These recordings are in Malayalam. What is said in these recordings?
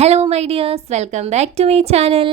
Hello my dears, welcome back to my channel.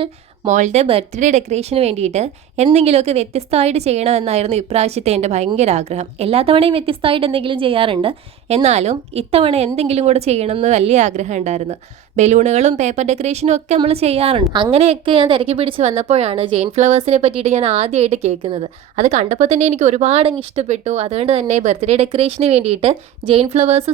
മോളുടെ ബർത്ത്ഡേ ഡെക്കറേഷന് വേണ്ടിയിട്ട് എന്തെങ്കിലുമൊക്കെ വ്യത്യസ്തമായിട്ട് ചെയ്യണമെന്നായിരുന്നു ഇപ്രാവശ്യത്തെ എൻ്റെ ഭയങ്കര ആഗ്രഹം. എല്ലാ തവണയും വ്യത്യസ്തമായിട്ട് എന്തെങ്കിലും ചെയ്യാറുണ്ട്, എന്നാലും ഇത്തവണ എന്തെങ്കിലും കൂടെ ചെയ്യണമെന്ന് വലിയ ആഗ്രഹം ഉണ്ടായിരുന്നു. ബലൂണുകളും പേപ്പർ ഡെക്കറേഷനും ഒക്കെ നമ്മൾ ചെയ്യാറുണ്ട്. അങ്ങനെയൊക്കെ ഞാൻ തിരക്കി പിടിച്ച് വന്നപ്പോഴാണ് ജെയിൻ ഫ്ലവേഴ്സിനെ പറ്റിയിട്ട് ഞാൻ ആദ്യമായിട്ട് കേൾക്കുന്നത്. അത് കണ്ടപ്പോൾ തന്നെ എനിക്ക് ഒരുപാട് ഇഷ്ടപ്പെട്ടു. അതുകൊണ്ട് തന്നെ ബർത്ത്ഡേ ഡെക്കറേഷന് വേണ്ടിയിട്ട് ജെയിൻ ഫ്ലവേഴ്സ്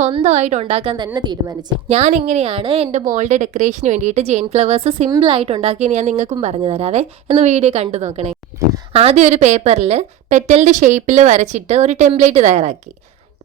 സ്വന്തമായിട്ട് ഉണ്ടാക്കാൻ തന്നെ തീരുമാനിച്ചു. ഞാൻ എങ്ങനെയാണ് എൻ്റെ മോളുടെ ഡെക്കറേഷന് വേണ്ടിയിട്ട് ജെയിൻ ഫ്ലവേഴ്സ് സിമ്പിളായിട്ട് ഉണ്ടാക്കിയെന്ന് ഞാൻ നിങ്ങൾക്ക് പറഞ്ഞു തരാവേ. എന്ന് വീഡിയോ കണ്ടു നോക്കണേ. ആദ്യം ഒരു പേപ്പറിൽ പെറ്റലിൻ്റെ ഷേപ്പിൽ വരച്ചിട്ട് ഒരു ടെംപ്ലേറ്റ് തയ്യാറാക്കി.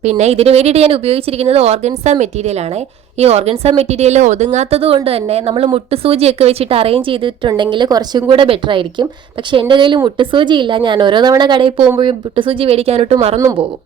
പിന്നെ ഇതിന് വേണ്ടിയിട്ട് ഞാൻ ഉപയോഗിച്ചിരിക്കുന്നത് ഓർഗൻസ മെറ്റീരിയലാണ്. ഈ ഓർഗൻസ മെറ്റീരിയൽ ഒതുങ്ങാത്തത് കൊണ്ട് തന്നെ നമ്മൾ മുട്ടുസൂചിയൊക്കെ വെച്ചിട്ട് അറേഞ്ച് ചെയ്തിട്ടുണ്ടെങ്കിൽ കുറച്ചും കൂടെ ബെറ്റർ ആയിരിക്കും. പക്ഷേ എൻ്റെ കയ്യിൽ മുട്ടുസൂചി ഇല്ല. ഞാൻ ഓരോ തവണ കടയിൽ പോകുമ്പോഴും മുട്ടുസൂചി മേടിക്കാനോട്ട് മറന്നും പോകും.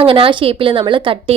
അങ്ങനെ ആ ഷേപ്പിൽ നമ്മൾ കട്ട്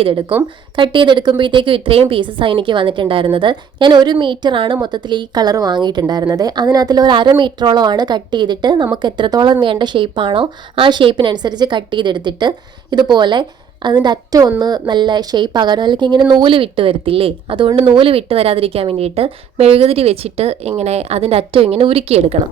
ചെയ്തെടുക്കുമ്പോഴത്തേക്കും ഇത്രയും പീസസാണ് എനിക്ക് വന്നിട്ടുണ്ടായിരുന്നത്. ഞാൻ 1 മീറ്ററാണ് മൊത്തത്തിൽ ഈ കളർ വാങ്ങിയിട്ടുണ്ടായിരുന്നത്. അതിനകത്തിൽ ഒരു 1/2 മീറ്ററോളമാണ് കട്ട് ചെയ്തിട്ട് നമുക്ക് എത്രത്തോളം വേണ്ട ഷേപ്പാണോ ആ ഷേപ്പിനനുസരിച്ച് കട്ട് ചെയ്തെടുത്തിട്ട് ഇതുപോലെ അതിൻ്റെ അറ്റം ഒന്ന് നല്ല ഷേപ്പ് ആകാനോ, അല്ലെങ്കിൽ ഇങ്ങനെ നൂല് വിട്ട് വരത്തില്ലേ, അതുകൊണ്ട് നൂല് വിട്ട് വരാതിരിക്കാൻ വേണ്ടിയിട്ട് മെഴുകുതിരി വെച്ചിട്ട് ഇങ്ങനെ അതിൻ്റെ അറ്റം ഇങ്ങനെ ഉരുക്കിയെടുക്കണം.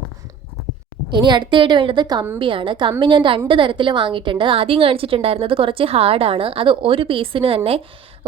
ഇനി അടുത്തതായിട്ട് വേണ്ടത് കമ്പിയാണ്. കമ്പി ഞാൻ 2 തരത്തിൽ വാങ്ങിയിട്ടുണ്ട്. ആദ്യം കാണിച്ചിട്ടുണ്ടായിരുന്നത് കുറച്ച് ഹാർഡാണ്. അത് ഒരു പീസിന് തന്നെ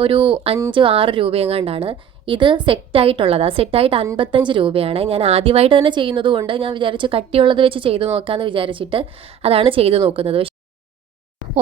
ഒരു 5-6 രൂപയെങ്ങാണ്ടാണ്. ഇത് സെറ്റായിട്ടുള്ളതാണ്. സെറ്റായിട്ട് 55 രൂപയാണ്. ഞാൻ ആദ്യമായിട്ട് തന്നെ ചെയ്യുന്നത് കൊണ്ട് ഞാൻ വിചാരിച്ചു കട്ടിയുള്ളത് വെച്ച് ചെയ്ത് നോക്കാമെന്ന് വിചാരിച്ചിട്ട് അതാണ് ചെയ്ത് നോക്കുന്നത്.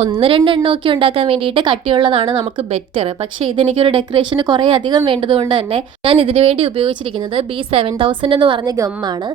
1-2 എണ്ണമൊക്കെ ഉണ്ടാക്കാൻ വേണ്ടിയിട്ട് കട്ടിയുള്ളതാണ് നമുക്ക് ബെറ്റർ. പക്ഷേ ഇതെനിക്കൊരു ഡെക്കറേഷന് കുറേ അധികം വേണ്ടതുകൊണ്ട് തന്നെ ഞാൻ ഇതിനു വേണ്ടി ഉപയോഗിച്ചിരിക്കുന്നത് B7000 എന്ന് പറഞ്ഞ ഗമ്മാണ്.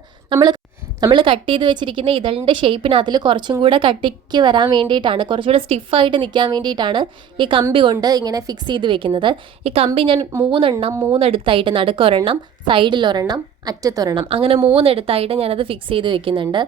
നമ്മൾ കട്ട് ചെയ്ത് വെച്ചിരിക്കുന്ന ഇതളിൻ്റെ ഷേപ്പിനകത്തിൽ കുറച്ചും കൂടെ കട്ടിക്ക് വരാൻ വേണ്ടിയിട്ടാണ്, കുറച്ചുകൂടെ സ്റ്റിഫായിട്ട് നിൽക്കാൻ വേണ്ടിയിട്ടാണ് ഈ കമ്പി കൊണ്ട് ഇങ്ങനെ ഫിക്സ് ചെയ്ത് വെക്കുന്നത്. ഈ കമ്പി ഞാൻ 3 എടുത്തായിട്ട് നടുക്കൊരെണ്ണം, സൈഡിലൊരെണ്ണം, അറ്റത്തൊരെണ്ണം, അങ്ങനെ 3 എടുത്തായിട്ട് ഞാനത് ഫിക്സ് ചെയ്ത് വെക്കുന്നുണ്ട്.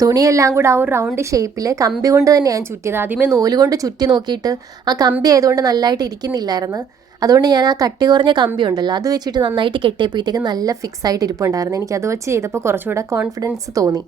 തുണിയെല്ലാം കൂടെ ആ ഒരു റൗണ്ട് ഷേപ്പിൽ കമ്പി കൊണ്ട് തന്നെ ഞാൻ ചുറ്റിയത്. ആദ്യമേ നൂല് കൊണ്ട് ചുറ്റി നോക്കിയിട്ട് ആ കമ്പി ആയതുകൊണ്ട് നല്ലതായിട്ട് ഇരിക്കുന്നില്ലായിരുന്നു. അതുകൊണ്ട് ഞാൻ ആ കട്ടി കുറഞ്ഞ കമ്പി ഉണ്ടല്ലോ അത് വെച്ചിട്ട് നന്നായിട്ട് കെട്ടിയപ്പോഴത്തേക്ക് നല്ല ഫിക്സ് ആയിട്ട് ഇരിപ്പുണ്ടായിരുന്നു. എനിക്ക് അത് വെച്ച് ചെയ്തപ്പോൾ കുറച്ചുകൂടെ കോൺഫിഡൻസ് തോന്നി.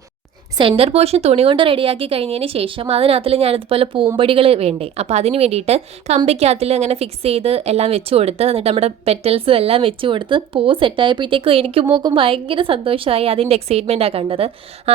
സെൻറ്റർ പോർഷൻ തുണി കൊണ്ട് റെഡിയാക്കി കഴിഞ്ഞതിന് ശേഷം അതിനകത്തിൽ ഞാനിതുപോലെ പൂമ്പൊടികൾ വേണ്ടേ, അപ്പോൾ അതിന് വേണ്ടിയിട്ട് കമ്പിക്കകത്തിൽ അങ്ങനെ ഫിക്സ് ചെയ്ത് എല്ലാം വെച്ച് കൊടുത്ത്, എന്നിട്ട് നമ്മുടെ പെറ്റൽസും എല്ലാം വെച്ച് കൊടുത്ത് പൂ സെറ്റായപ്പോഴത്തേക്കും എനിക്കും മോക്കും ഭയങ്കര സന്തോഷമായി. അതിൻ്റെ എക്സൈറ്റ്മെൻറ്റാണ് കണ്ടത്.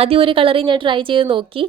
ആദ്യം ഒരു കളറിൽ ഞാൻ ട്രൈ ചെയ്ത് നോക്കി.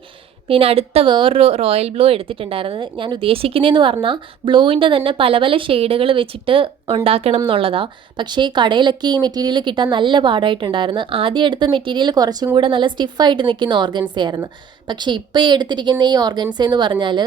പിന്നെ അടുത്ത വേറൊരു റോയൽ ബ്ലൂ എടുത്തിട്ടുണ്ടായിരുന്നത്. ഞാൻ ഉദ്ദേശിക്കുന്നതെന്ന് പറഞ്ഞാൽ ബ്ലൂവിൻ്റെ തന്നെ പല പല ഷെയ്ഡുകൾ വെച്ചിട്ട് ഉണ്ടാക്കണം എന്നുള്ളതാണ്. പക്ഷേ ഈ കടയിലൊക്കെ ഈ മെറ്റീരിയൽ കിട്ടാൻ നല്ല പാടായിട്ടുണ്ടായിരുന്നു. ആദ്യം എടുത്ത മെറ്റീരിയൽ കുറച്ചും കൂടെ നല്ല സ്റ്റിഫായിട്ട് നിൽക്കുന്ന ഓർഗൻസയായിരുന്നു. പക്ഷേ ഇപ്പോൾ എടുത്തിരിക്കുന്ന ഈ ഓർഗൻസ എന്ന് പറഞ്ഞാൽ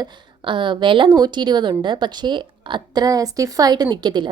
വില 120 ഉണ്ട്. പക്ഷേ അത്ര സ്റ്റിഫായിട്ട് നിൽക്കത്തില്ല.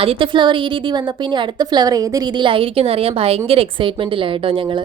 ആദ്യത്തെ ഫ്ലവർ ഈ രീതി വന്നപ്പോൾ ഇനി അടുത്ത ഫ്ലവർ ഏത് രീതിയിലായിരിക്കും എന്നറിയാൻ ഭയങ്കര എക്സൈറ്റ്മെൻറ്റിലായിട്ടോ ഞങ്ങൾ.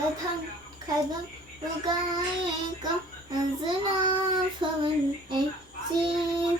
कथम कदम रुकाएगा नजरा भवन ऐसे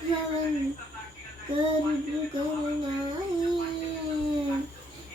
भवन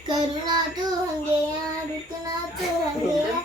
करुणा तो हंगया रुकना तो हंगया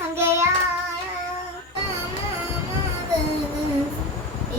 हंगया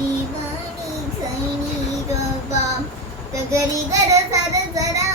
ईवानी सैनी गबा तगरी गर सर जरा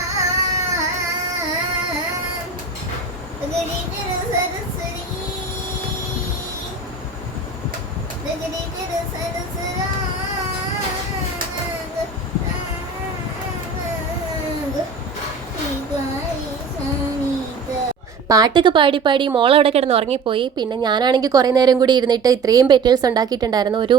പാട്ടൊക്കെ പാടി മോളവിടെ കിടന്ന് ഉറങ്ങിപ്പോയി. പിന്നെ ഞാനാണെങ്കിൽ കുറേ നേരം കൂടി ഇരുന്നിട്ട് ഇത്രയും പെറ്റൽസ് ഉണ്ടാക്കിയിട്ടുണ്ടായിരുന്നു. ഒരു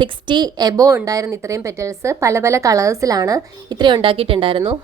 60 എബോ ഉണ്ടായിരുന്നു ഇത്രയും പെറ്റൽസ്. പല പല കളേഴ്സിലാണ് ഇത്രയും ഉണ്ടാക്കിയിട്ടുണ്ടായിരുന്നു.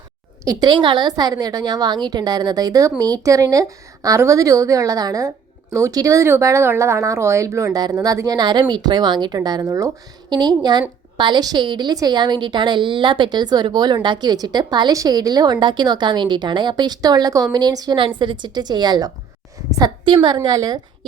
ഇത്രയും കളേഴ്സ് ആയിരുന്നു കേട്ടോ ഞാൻ വാങ്ങിയിട്ടുണ്ടായിരുന്നത്. ഇത് മീറ്ററിന് 60 രൂപയുള്ളതാണ്. 120 രൂപയുടെ ഉള്ളതാണ് ആ റോയൽ ബ്ലൂ ഉണ്ടായിരുന്നത്. അത് ഞാൻ 1/2 മീറ്ററേ വാങ്ങിയിട്ടുണ്ടായിരുന്നുള്ളൂ. ഇനി ഞാൻ പല ഷെയ്ഡിൽ ചെയ്യാൻ വേണ്ടിയിട്ടാണ് എല്ലാ പെറ്റൽസും ഒരുപോലെ ഉണ്ടാക്കി വെച്ചിട്ട് പല ഷെയ്ഡിൽ ഉണ്ടാക്കി നോക്കാൻ വേണ്ടിയിട്ടാണ്. അപ്പോൾ ഇഷ്ടമുള്ള കോമ്പിനേഷൻ അനുസരിച്ചിട്ട് ചെയ്യാമല്ലോ. സത്യം പറഞ്ഞാൽ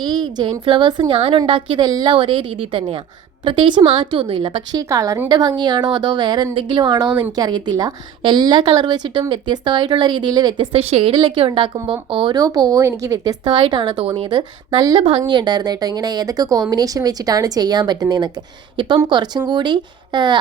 ഈ ജെയിൻ ഫ്ലവേഴ്സ് ഞാൻ ഉണ്ടാക്കിയതെല്ലാം ഒരേ രീതിയിൽ തന്നെയാണ്, പ്രത്യേകിച്ച് മാറ്റമൊന്നുമില്ല. പക്ഷേ ഈ കളറിൻ്റെ ഭംഗിയാണോ അതോ വേറെ എന്തെങ്കിലും ആണോ എന്ന് എനിക്കറിയത്തില്ല. എല്ലാ കളർ വെച്ചിട്ടും വ്യത്യസ്തമായിട്ടുള്ള രീതിയിൽ വ്യത്യസ്ത ഷെയ്ഡിലൊക്കെ ഉണ്ടാക്കുമ്പം ഓരോ പൂവും എനിക്ക് വ്യത്യസ്തമായിട്ടാണ് തോന്നിയത്. നല്ല ഭംഗിയുണ്ടായിരുന്നു കേട്ടോ, ഇങ്ങനെ ഏതൊക്കെ കോമ്പിനേഷൻ വെച്ചിട്ടാണ് ചെയ്യാൻ പറ്റുന്നതെന്നൊക്കെ. ഇപ്പം കുറച്ചും കൂടി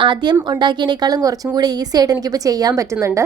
ആദ്യം ഉണ്ടാക്കിയതിനേക്കാളും കുറച്ചും കൂടി ഈസി ആയിട്ട് എനിക്കിപ്പോൾ ചെയ്യാൻ പറ്റുന്നുണ്ട്.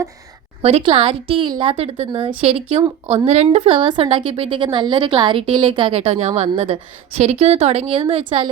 ഒരു ക്ലാരിറ്റി ഇല്ലാത്തടത്തുനിന്ന് ശരിക്കും 1-2 ഫ്ലവേഴ്സ് ഉണ്ടാക്കിയപ്പോഴത്തേക്ക് നല്ലൊരു ക്ലാരിറ്റിയിലേക്കാണ് കേട്ടോ ഞാൻ വന്നത്. ശരിക്കും ഇത് തുടങ്ങിയതെന്ന് വെച്ചാൽ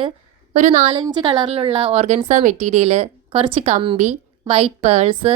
ഒരു 4-5 കളറിലുള്ള ഓർഗൻസ മെറ്റീരിയൽ കുറച്ച് കമ്പി, വൈറ്റ് പേൾസ്,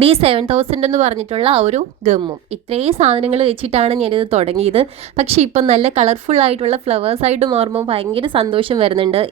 B7000 എന്ന് പറഞ്ഞിട്ടുള്ള ആ ഒരു ഗമ്മും. ഇത്രയും സാധനങ്ങൾ വെച്ചിട്ടാണ് ഞാനിത് തുടങ്ങിയത്. പക്ഷേ ഇപ്പം നല്ല കളർഫുൾ ആയിട്ടുള്ള ഫ്ലവേഴ്സായിട്ട് മാറുമ്പോൾ ഭയങ്കര സന്തോഷം വരുന്നുണ്ട്.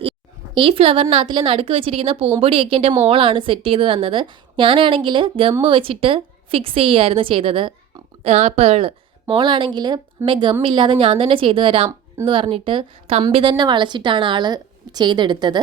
ഈ ഫ്ലവറിനകത്തിൽ നടുക്ക് വെച്ചിരിക്കുന്ന പൂമ്പൊടിയൊക്കെ എൻ്റെ മോളാണ് സെറ്റ് ചെയ്ത് തന്നത്. ഞാനാണെങ്കിൽ ഗമ്മ് വെച്ചിട്ട് ഫിക്സ് ചെയ്യുമായിരുന്നു ചെയ്തത്, ആ പേള്. മോളാണെങ്കിൽ അമ്മ ഗമ്മില്ലാതെ ഞാൻ തന്നെ ചെയ്തു തരാം എന്ന് പറഞ്ഞിട്ട് കമ്പി തന്നെ വളച്ചിട്ടാണ് ആൾ ചെയ്തെടുത്തത്.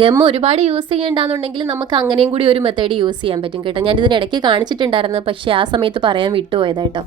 ഗമ്മ് ഒരുപാട് യൂസ് ചെയ്യേണ്ടാന്നുണ്ടെങ്കിൽ നമുക്ക് അങ്ങനെയും കൂടി ഒരു മെത്തേഡ് യൂസ് ചെയ്യാൻ പറ്റും കേട്ടോ. ഞാനിതിനിടയ്ക്ക് കാണിച്ചിട്ടുണ്ടായിരുന്നു, പക്ഷേ ആ സമയത്ത് പറയാൻ വിട്ടുപോയതായിട്ടോ.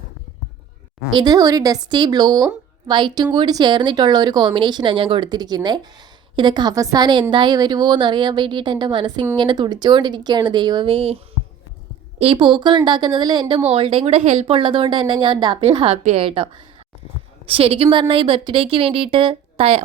ഇത് ഒരു ഡസ്റ്റി ബ്ലൂവും വൈറ്റും കൂടി ചേർന്നിട്ടുള്ള ഒരു കോമ്പിനേഷനാണ് ഞാൻ കൊടുത്തിരിക്കുന്നത്. ഇതൊക്കെ അവസാനം എന്തായി വരുമോ എന്നറിയാൻ വേണ്ടിയിട്ട് എൻ്റെ മനസ്സിങ്ങനെ തുടിച്ചുകൊണ്ടിരിക്കുകയാണ്. ദൈവമേ, ഈ പൂക്കൾ ഉണ്ടാക്കുന്നതിൽ എൻ്റെ മോളുടെയും കൂടെ ഹെൽപ്പ് ഉള്ളതുകൊണ്ട് തന്നെ ഞാൻ ഡബിൾ ഹാപ്പി ആയിട്ടോ. ശരിക്കും പറഞ്ഞാൽ ഈ ബർത്ത്ഡേക്ക് വേണ്ടിയിട്ട്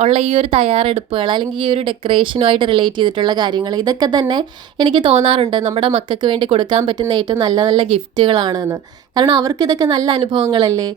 ഉള്ള ഈ ഒരു തയ്യാറെടുപ്പുകൾ അല്ലെങ്കിൽ ഈ ഒരു ഡെക്കറേഷനുമായിട്ട് റിലേറ്റ് ചെയ്തിട്ടുള്ള കാര്യങ്ങൾ, ഇതൊക്കെ തന്നെ എനിക്ക് തോന്നാറുണ്ട് നമ്മുടെ മക്കൾക്ക് വേണ്ടി കൊടുക്കാൻ പറ്റുന്ന ഏറ്റവും നല്ല നല്ല ഗിഫ്റ്റുകളാണെന്ന്. കാരണം അവർക്കിതൊക്കെ നല്ല അനുഭവങ്ങളല്ലേ.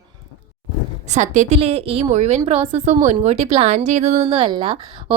സത്യത്തിൽ ഈ മുഴുവൻ പ്രോസസ്സും മുൻകൂട്ടി പ്ലാൻ ചെയ്തതൊന്നുമല്ല.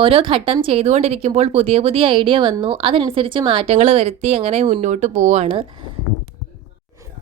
ഓരോ ഘട്ടം ചെയ്തുകൊണ്ടിരിക്കുമ്പോൾ പുതിയ പുതിയ ഐഡിയ വന്നു, അതനുസരിച്ച് മാറ്റങ്ങൾ വരുത്തി അങ്ങനെ മുന്നോട്ട് പോവാണ്.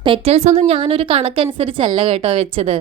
പെറ്റൽസ് ഒന്നും ഞാനൊരു കണക്കനുസരിച്ചല്ല കേട്ടോ വെച്ചത്.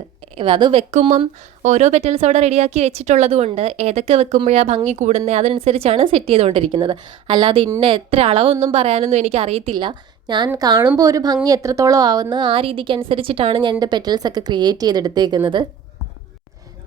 അത് വെക്കുമ്പം ഓരോ പെറ്റൽസ് അവിടെ റെഡിയാക്കി വെച്ചിട്ടുള്ളത് കൊണ്ട് ഏതൊക്കെ വെക്കുമ്പോഴാണ് ഭംഗി കൂടുന്നത് അതനുസരിച്ചാണ് സെറ്റ് ചെയ്തുകൊണ്ടിരിക്കുന്നത്. അല്ലാതെ ഇന്ന എത്ര അളവൊന്നും പറയാനൊന്നും എനിക്കറിയത്തില്ല. ഞാൻ കാണുമ്പോൾ ഒരു ഭംഗി എത്രത്തോളം ആവുന്നത് ആ രീതിക്ക് അനുസരിച്ചിട്ടാണ് ഞാൻ എൻ്റെ പെറ്റൽസൊക്കെ ക്രിയേറ്റ് ചെയ്തെടുത്തേക്കുന്നത്.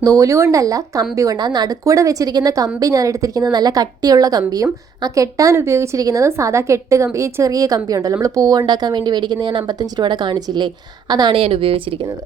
നൂലുകൊണ്ടല്ല, കമ്പി കൊണ്ട്. ആ നടുക്കൂടെ വെച്ചിരിക്കുന്ന കമ്പി ഞാൻ എടുത്തിരിക്കുന്നത് നല്ല കട്ടിയുള്ള കമ്പിയും, ആ കെട്ടാൻ ഉപയോഗിച്ചിരിക്കുന്നത് സാധാ കെട്ട് കമ്പി, ഈ ചെറിയ കമ്പി ഉണ്ടല്ലോ നമ്മൾ പൂവ് ഉണ്ടാക്കാൻ വേണ്ടി മേടിക്കുന്നത്, ഞാൻ 55 രൂപയുടെ കാണിച്ചില്ലേ, അതാണ് ഞാൻ ഉപയോഗിച്ചിരിക്കുന്നത്.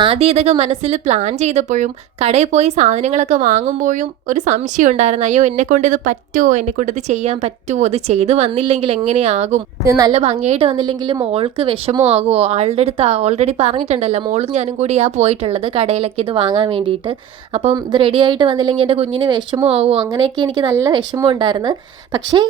ആദ്യം ഇതൊക്കെ മനസ്സിൽ പ്ലാൻ ചെയ്തപ്പോഴും കടയിൽ പോയി സാധനങ്ങളൊക്കെ വാങ്ങുമ്പോഴും ഒരു സംശയം ഉണ്ടായിരുന്നു. അയ്യോ, എന്നെക്കൊണ്ട് ഇത് പറ്റുമോ, എന്നെക്കൊണ്ട് ഇത് ചെയ്യാൻ പറ്റുമോ, ഇത് ചെയ്ത് വന്നില്ലെങ്കിൽ എങ്ങനെയാകും, ഇത് നല്ല ഭംഗിയായിട്ട് വന്നില്ലെങ്കിൽ മോൾക്ക് വിഷമമാകുമോ. ആളുടെ അടുത്ത് ഓൾറെഡി പറഞ്ഞിട്ടുണ്ടല്ലോ, മോളും ഞാനും കൂടിയാണ് പോയിട്ടുള്ളത് കടയിലൊക്കെ ഇത് വാങ്ങാൻ വേണ്ടിയിട്ട്. അപ്പം ഇത് റെഡി ആയിട്ട് വന്നില്ലെങ്കിൽ എൻ്റെ കുഞ്ഞിന് വിഷമമാകുമോ, അങ്ങനെയൊക്കെ എനിക്ക് നല്ല വിഷമം ഉണ്ടായിരുന്നു. പക്ഷേ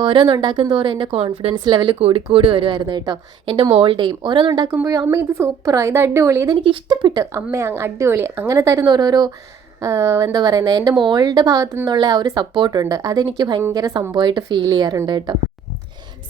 ഓരോന്നുണ്ടാക്കും തോറും എൻ്റെ കോൺഫിഡൻസ് ലെവൽ കൂടിക്കൂടി വരുമായിരുന്നു കേട്ടോ. എൻ്റെ മോളുടെയും ഓരോന്നുണ്ടാക്കുമ്പോഴും അമ്മ ഇത് സൂപ്പറാണ്, ഇത് അടിപൊളി, ഇതെനിക്ക് ഇഷ്ടപ്പെട്ടു, അമ്മ അടിപൊളി, അങ്ങനെ തരുന്ന ഓരോരോ എന്താ പറയുന്നത്, എൻ്റെ മോളുടെ ഭാഗത്തു നിന്നുള്ള ആ ഒരു സപ്പോർട്ടുണ്ട്. അതെനിക്ക് ഭയങ്കര സംഭവമായിട്ട് ഫീൽ ചെയ്യാറുണ്ട് കേട്ടോ.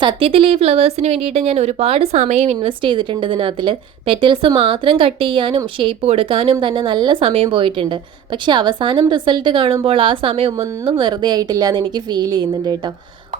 സത്യത്തിൽ ഈ ഫ്ലവേഴ്സിന് വേണ്ടിയിട്ട് ഞാൻ ഒരുപാട് സമയം ഇൻവെസ്റ്റ് ചെയ്തിട്ടുണ്ട് ഇതിനകത്തിൽ. പെറ്റൽസ് മാത്രം കട്ട് ചെയ്യാനും ഷേപ്പ് കൊടുക്കാനും തന്നെ നല്ല സമയം പോയിട്ടുണ്ട്. പക്ഷേ അവസാനം റിസൾട്ട് കാണുമ്പോൾ ആ സമയം ഒന്നും വെറുതെ ആയിട്ടില്ല എന്ന് എനിക്ക് ഫീൽ ചെയ്യുന്നുണ്ട് കേട്ടോ.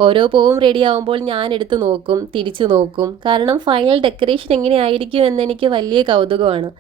ഓരോ പൂവും റെഡി ആകുമ്പോൾ ഞാൻ എടുത്ത് നോക്കും, തിരിച്ചു നോക്കും. കാരണം ഫൈനൽ ഡെക്കറേഷൻ എങ്ങനെയായിരിക്കും എന്നെനിക്ക് വലിയ കൗതുകമാണ്.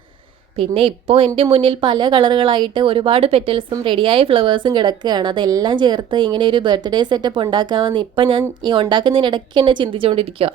പിന്നെ ഇപ്പോൾ എൻ്റെ മുന്നിൽ പല കളറുകളായിട്ട് ഒരുപാട് പെറ്റൽസും റെഡിയായ ഫ്ലവേഴ്സും കിടക്കുകയാണ്. അതെല്ലാം ചേർത്ത് ഇങ്ങനെ ഒരു ബർത്ത്ഡേ സെറ്റപ്പ് ഉണ്ടാക്കാമെന്ന് ഇപ്പം ഞാൻ ഈ ഉണ്ടാക്കുന്നതിനിടയ്ക്ക് തന്നെ ചിന്തിച്ചുകൊണ്ടിരിക്കുക.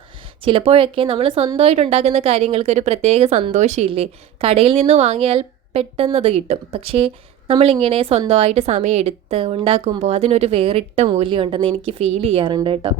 ചിലപ്പോഴൊക്കെ നമ്മൾ സ്വന്തമായിട്ട് ഉണ്ടാക്കുന്ന കാര്യങ്ങൾക്ക് ഒരു പ്രത്യേക സന്തോഷമില്ലേ. കടയിൽ നിന്ന് വാങ്ങിയാൽ പെട്ടെന്നത് കിട്ടും, പക്ഷേ നമ്മളിങ്ങനെ സ്വന്തമായിട്ട് സമയം എടുത്ത് ഉണ്ടാക്കുമ്പോൾ അതിനൊരു വേറിട്ട മൂല്യമുണ്ടെന്ന് എനിക്ക് ഫീൽ ചെയ്യാറുണ്ട് കേട്ടോ.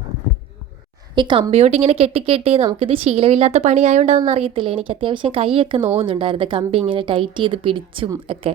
ഈ കമ്പിയോട്ട് ഇങ്ങനെ കെട്ടിക്കെട്ടി നമുക്കിത് ശീലമില്ലാത്ത പണിയായതുകൊണ്ടാണെന്ന് അറിയത്തില്ല, എനിക്ക് അത്യാവശ്യം കൈയൊക്കെ നോവുന്നുണ്ടായിരുന്നു കമ്പി ഇങ്ങനെ ടൈറ്റ് ചെയ്ത് പിടിച്ചും ഒക്കെ.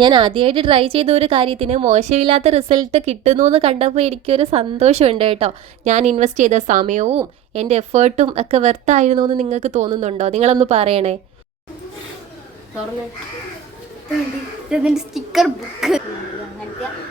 ഞാൻ ആദ്യമായിട്ട് ട്രൈ ചെയ്ത ഒരു കാര്യത്തിന് മോശമില്ലാത്ത റിസൾട്ട് കിട്ടുന്നു എന്ന് കണ്ടപ്പോൾ എനിക്കൊരു സന്തോഷമുണ്ട് കേട്ടോ. ഞാൻ ഇൻവെസ്റ്റ് ചെയ്ത സമയവും എൻ്റെ എഫേർട്ടും ഒക്കെ വെർത്തായിരുന്നു എന്ന് നിങ്ങൾക്ക് തോന്നുന്നുണ്ടോ? നിങ്ങളൊന്ന് പറയണേ. സ്റ്റിക്കർ ബുക്ക്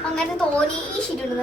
അങ്ങനെ തോന്നി ശരിയുണ്ട്.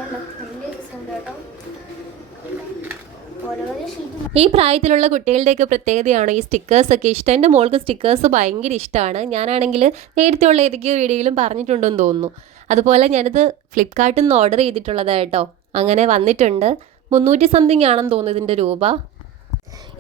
ഈ പ്രായത്തിലുള്ള കുട്ടികളുടെയൊക്കെ പ്രത്യേകതയാണ് ഈ സ്റ്റിക്കേഴ്സൊക്കെ ഇഷ്ടം. എൻ്റെ മോൾക്ക് സ്റ്റിക്കേഴ്സ് ഭയങ്കര ഇഷ്ടമാണ്. ഞാനാണെങ്കിൽ നേരത്തെയുള്ള ഏതൊക്കെയോ വീഡിയോയിലും പറഞ്ഞിട്ടുണ്ടെന്ന് തോന്നുന്നു. അതുപോലെ ഞാനിത് ഫ്ലിപ്കാർട്ടിൽ നിന്ന് ഓർഡർ ചെയ്തിട്ടുള്ളതാണ് കേട്ടോ. അങ്ങനെ വന്നിട്ടുണ്ട്. 300 സംതിങ് ആണെന്ന് തോന്നുന്നു ഇതിൻ്റെ രൂപ.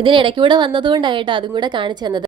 ഇതിനിടയ്ക്കൂടെ വന്നതുകൊണ്ടായിട്ടോ അതും കൂടെ കാണിച്ചു തന്നത്.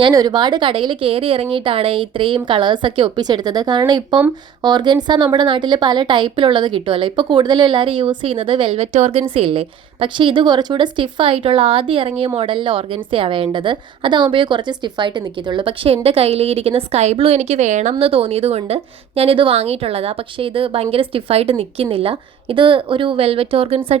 ഞാൻ ഒരുപാട് കടയിൽ കയറി ഇറങ്ങിയിട്ടാണ് ഇത്രയും കളേഴ്സൊക്കെ ഒപ്പിച്ചെടുത്തത്. കാരണം ഇപ്പം ഓർഗൻസ നമ്മുടെ നാട്ടിൽ പല ടൈപ്പിലുള്ളത് കിട്ടുമല്ലോ. ഇപ്പോൾ കൂടുതലും എല്ലാവരും യൂസ് ചെയ്യുന്നത് വെൽവെറ്റ് ഓർഗൻസ ഇല്ലേ. പക്ഷേ ഇത് കുറച്ചുകൂടെ സ്റ്റിഫായിട്ടുള്ള ആദ്യം ഇറങ്ങിയ മോഡലിലെ ഓർഗൻസയാണ് വേണ്ടത്. അതാകുമ്പോഴേ കുറച്ച് സ്റ്റിഫായിട്ട് നിൽക്കത്തുള്ളൂ. പക്ഷേ എൻ്റെ കയ്യിലിരിക്കുന്ന സ്കൈ ബ്ലൂ എനിക്ക് വേണം എന്ന് തോന്നിയത് കൊണ്ട് ഞാനിത് വാങ്ങിയിട്ടുള്ളതാണ്. പക്ഷേ ഇത് ഭയങ്കര സ്റ്റിഫായിട്ട് നിൽക്കുന്നില്ല. ഇത് ഒരു വെൽവെറ്റ് ഓർഗൻസ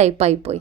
ടൈപ്പായിപ്പോയി.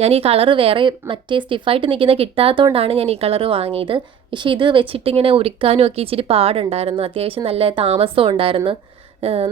ഞാൻ ഈ കളറ് വേറെ മറ്റേ സ്റ്റിഫായിട്ട് നിൽക്കുന്ന കിട്ടാത്തതുകൊണ്ടാണ് ഞാൻ ഈ കളറ് വാങ്ങിയത്. പക്ഷേ ഇത് വെച്ചിട്ടിങ്ങനെ ഉരുക്കാനും ഒക്കെ ഇച്ചിരി പാടുണ്ടായിരുന്നു. അത്യാവശ്യം നല്ല താമസം ഉണ്ടായിരുന്നു.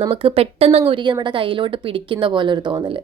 നമുക്ക് പെട്ടെന്ന് അങ്ങ് ഉരുകി നമ്മുടെ കയ്യിലോട്ട് പിടിക്കുന്ന പോലെ ഒരു തോന്നൽ.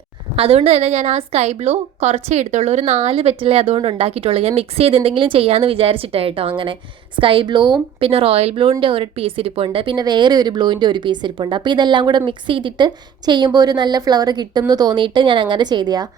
അതുകൊണ്ട് തന്നെ ഞാൻ ആ സ്കൈ ബ്ലൂ കുറച്ചേ എടുത്തുള്ളൂ, ഒരു 4 പെറ്റലേ അതുകൊണ്ട് ഉണ്ടാക്കിയിട്ടുള്ളൂ. ഞാൻ മിക്സ് ചെയ്ത് എന്തെങ്കിലും ചെയ്യാമെന്ന് വിചാരിച്ചിട്ടാണ് കേട്ടോ. അങ്ങനെ സ്കൈ ബ്ലൂവും പിന്നെ റോയൽ ബ്ലൂവിൻ്റെ ഒരു പീസ് ഇരിപ്പുണ്ട്, പിന്നെ വേറെ ഒരു ബ്ലൂവിൻ്റെ ഒരു പീസ് ഇരിപ്പുണ്ട്. അപ്പോൾ ഇതെല്ലാം കൂടെ മിക്സ് ചെയ്തിട്ട് ചെയ്യുമ്പോൾ ഒരു നല്ല ഫ്ലവർ കിട്ടും എന്ന് തോന്നിയിട്ട് ഞാൻ അങ്ങനെ ചെയ്തതാണ്.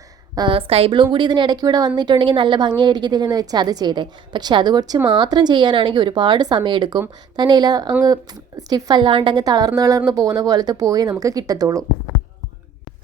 സ്കൈ ബ്ലൂവും കൂടി ഇതിനിടയ്ക്ക് കൂടെ വന്നിട്ടുണ്ടെങ്കിൽ നല്ല ഭംഗിയായിരിക്കത്തില്ലെന്ന് വെച്ച് അത് ചെയ്തേ. പക്ഷെ അത് കുറച്ച് മാത്രം ചെയ്യാനാണെങ്കിൽ ഒരുപാട് സമയം എടുക്കും. തന്നെ ഇല്ല അങ്ങ് സ്റ്റിഫ് അല്ലാണ്ട് അങ്ങ് തളർന്ന് പോകുന്ന പോലത്തെ പോയി നമുക്ക് കിട്ടത്തുള്ളൂ.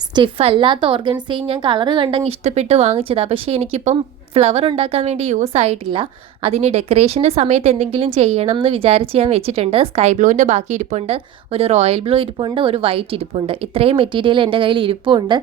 സ്റ്റിഫ് അല്ലാത്ത ഓർഗൻസയും ഞാൻ കളറ് കണ്ടങ്ങ് ഇഷ്ടപ്പെട്ട് വാങ്ങിച്ചതാണ്. പക്ഷേ എനിക്കിപ്പം ഫ്ലവർ ഉണ്ടാക്കാൻ വേണ്ടി യൂസ് ആയിട്ടില്ല. അതിന് ഡെക്കറേഷൻ്റെ സമയത്ത് എന്തെങ്കിലും ചെയ്യണം എന്ന് വിചാരിച്ച് ഞാൻ വെച്ചിട്ടുണ്ട്. സ്കൈ ബ്ലൂവിൻ്റെ ബാക്കി ഇരിപ്പുണ്ട്, ഒരു റോയൽ ബ്ലൂ ഇരിപ്പുണ്ട്, ഒരു വൈറ്റ് ഇരിപ്പുണ്ട്. ഇത്രയും മെറ്റീരിയൽ എൻ്റെ കയ്യിൽ ഇരിപ്പുണ്ട്.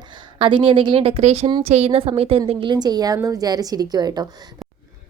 അതിന് എന്തെങ്കിലും ഡെക്കറേഷൻ ചെയ്യുന്ന സമയത്ത് എന്തെങ്കിലും ചെയ്യാമെന്ന് വിചാരിച്ചിരിക്കും കേട്ടോ.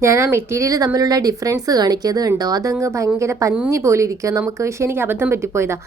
ഞാൻ ആ മെറ്റീരിയൽ തമ്മിലുള്ള ഡിഫറൻസ് കാണിക്കുന്നത് കണ്ടോ, അതങ്ങ് ഭയങ്കര പഞ്ഞി പോലെ ഇരിക്കുക നമുക്ക്. പക്ഷേ എനിക്ക് അബദ്ധം പറ്റിപ്പോയതാണ്.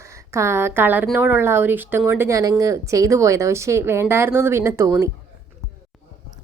കളറിനോടുള്ള ആ ഒരു ഇഷ്ടം കൊണ്ട് ഞാനങ്ങ് ചെയ്തു പോയതാണ്. പക്ഷേ വേണ്ടായിരുന്നു എന്ന് പിന്നെ തോന്നി.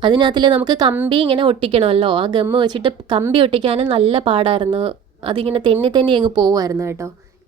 അതിനകത്തിൽ നമുക്ക് കമ്പി ഇങ്ങനെ ഒട്ടിക്കണമല്ലോ, ആ ഗമ്മ് വെച്ചിട്ട് കമ്പി ഒട്ടിക്കാനും നല്ല പാടായിരുന്നു. അതിങ്ങനെ തെന്നി അങ്ങ് പോവുമായിരുന്നു കേട്ടോ,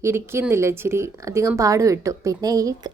ഇരിക്കുന്നില്ല, ഇച്ചിരി അധികം പാട് വിട്ടു. പിന്നെ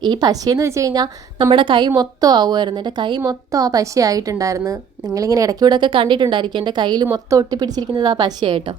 ഈ പശയെന്ന് വെച്ച് കഴിഞ്ഞാൽ നമ്മുടെ കൈ മൊത്തം ആവുമായിരുന്നു. എൻ്റെ കൈ മൊത്തം ആ പശയായിട്ടുണ്ടായിരുന്നു. നിങ്ങളിങ്ങനെ ഇടയ്ക്കൂടെ ഒക്കെ കണ്ടിട്ടുണ്ടായിരിക്കും, എൻ്റെ കയ്യിൽ മൊത്തം ഒട്ടിപ്പിടിച്ചിരിക്കുന്നത് ആ പശയായിട്ടോ.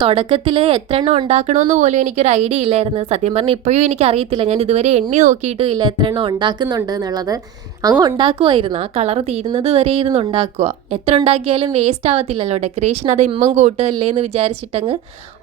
തുടക്കത്തിൽ എത്ര എണ്ണം ഉണ്ടാക്കണമെന്ന് പോലും എനിക്കൊരു ഐഡിയ ഇല്ലായിരുന്നു. സത്യം പറഞ്ഞാൽ ഇപ്പോഴും എനിക്കറിയത്തില്ല, ഞാൻ ഇതുവരെ എണ്ണി നോക്കിയിട്ടും ഇല്ല എത്ര എണ്ണം ഉണ്ടാക്കുന്നുണ്ട് എന്നുള്ളത്. അങ്ങ് ഉണ്ടാക്കുമായിരുന്നു, ആ കളർ തീരുന്നത് വരെ ഇരുന്ന് ഉണ്ടാക്കുക. എത്ര ഉണ്ടാക്കിയാലും വേസ്റ്റ് ആവത്തില്ലല്ലോ, ഡെക്കറേഷൻ അത് ഇമ്മം കൂട്ടുകയല്ലേ എന്ന് വിചാരിച്ചിട്ടങ്ങ്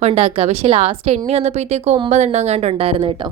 ഉണ്ടാക്കുക. പക്ഷേ ലാസ്റ്റ് എണ്ണി വന്നപ്പോഴത്തേക്കും 9 എണ്ണം എങ്ങാണ്ട് ഉണ്ടായിരുന്നു കേട്ടോ.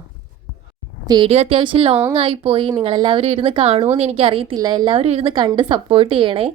വീഡിയോ അത്യാവശ്യം ലോങ് ആയിപ്പോയി. നിങ്ങളെല്ലാവരും ഇരുന്ന് കാണുമോ എന്ന് എനിക്കറിയത്തില്ല. എല്ലാവരും ഇരുന്ന് കണ്ട് സപ്പോർട്ട് ചെയ്യണേ.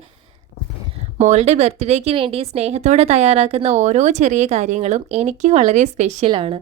മോളുടെ ബർത്ത്ഡേക്ക് വേണ്ടി സ്നേഹത്തോടെ തയ്യാറാക്കുന്ന ഓരോ ചെറിയ കാര്യങ്ങളും എനിക്ക് വളരെ സ്പെഷ്യലാണ്.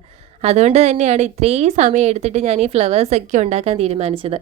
അതുകൊണ്ട് തന്നെയാണ് ഇത്രയും സമയം എടുത്തിട്ട് ഞാൻ ഈ ഫ്ലവേഴ്സൊക്കെ ഉണ്ടാക്കാൻ തീരുമാനിച്ചത്.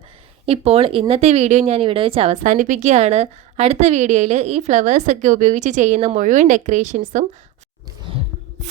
ഇപ്പോൾ ഇന്നത്തെ വീഡിയോ ഞാൻ ഇവിടെ വെച്ച് അവസാനിപ്പിക്കുകയാണ്. അടുത്ത വീഡിയോയിൽ ഈ ഫ്ലവേഴ്സൊക്കെ ഉപയോഗിച്ച് ചെയ്യുന്ന മുഴുവൻ ഡെക്കറേഷൻസും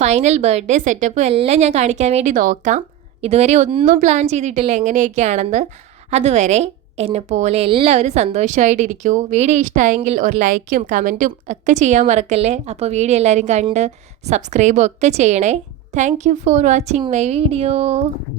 ഫൈനൽ ബർത്ത്ഡേ സെറ്റപ്പും എല്ലാം ഞാൻ കാണിക്കാൻ വേണ്ടി നോക്കാം. ഇതുവരെ ഒന്നും പ്ലാൻ ചെയ്തിട്ടില്ല എങ്ങനെയൊക്കെയാണെന്ന്. അതുവരെ എന്നെപ്പോലെ എല്ലാവരും സന്തോഷമായിട്ടിരിക്കൂ. വീഡിയോ ഇഷ്ടമായെങ്കിൽ ഒരു ലൈക്കും കമൻറ്റും ഒക്കെ ചെയ്യാൻ മറക്കല്ലേ. അപ്പോൾ വീഡിയോ എല്ലാവരും കണ്ട് സബ്സ്ക്രൈബും ഒക്കെ ചെയ്യണേ. Thank you for watching my video.